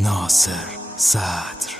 ناصر صدر.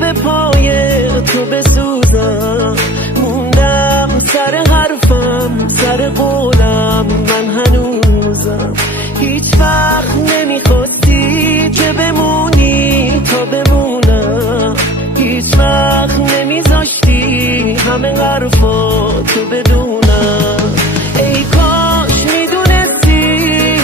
به پای تو بسوزم، موندم سر حرفم، سر قولم، من هنوزم. هیچ وقت نمیخواستی که بمونی تا بمونم، هیچ وقت نمیذاشتی همه حرفا تو بدونم. ای کاش میدونستی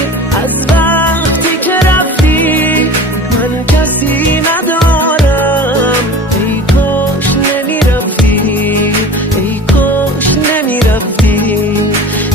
از وقتی که رفتی من کسی ندارم.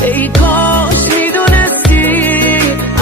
ای کاش میدونستی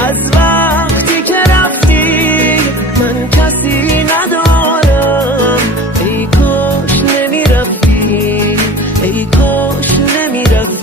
از وقتی که رفتی من کسی ندارم. ای کاش نمیرفتی، ای کاش نمیرفتی.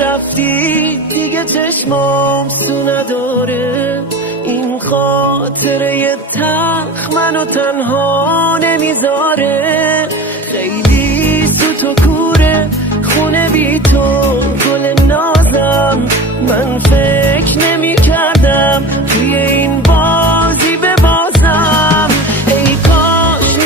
رفتی دیگه چشمام سو نداره، این خاطره تلخ منو تنها نمیذاره. خیلی سوت و کوره خونه بی تو گل نازم، من فکر نمی کردم توی این بازی ببازم. ای کاش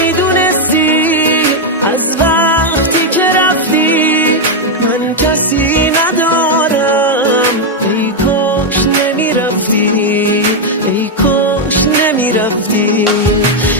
میدونستی از وقتی که رفتی من کسی ندارم. ای کاش نمیرفتی، ای کاش نمیرفتی.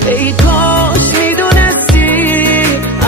ای کاش میدونستی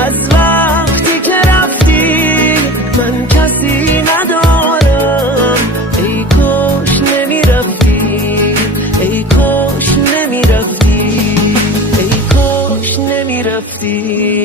از وقتی که رفتی من کسی ندارم. ای کاش نمیرفتی، ای کاش نمیرفتی، ای کاش نمیرفتی.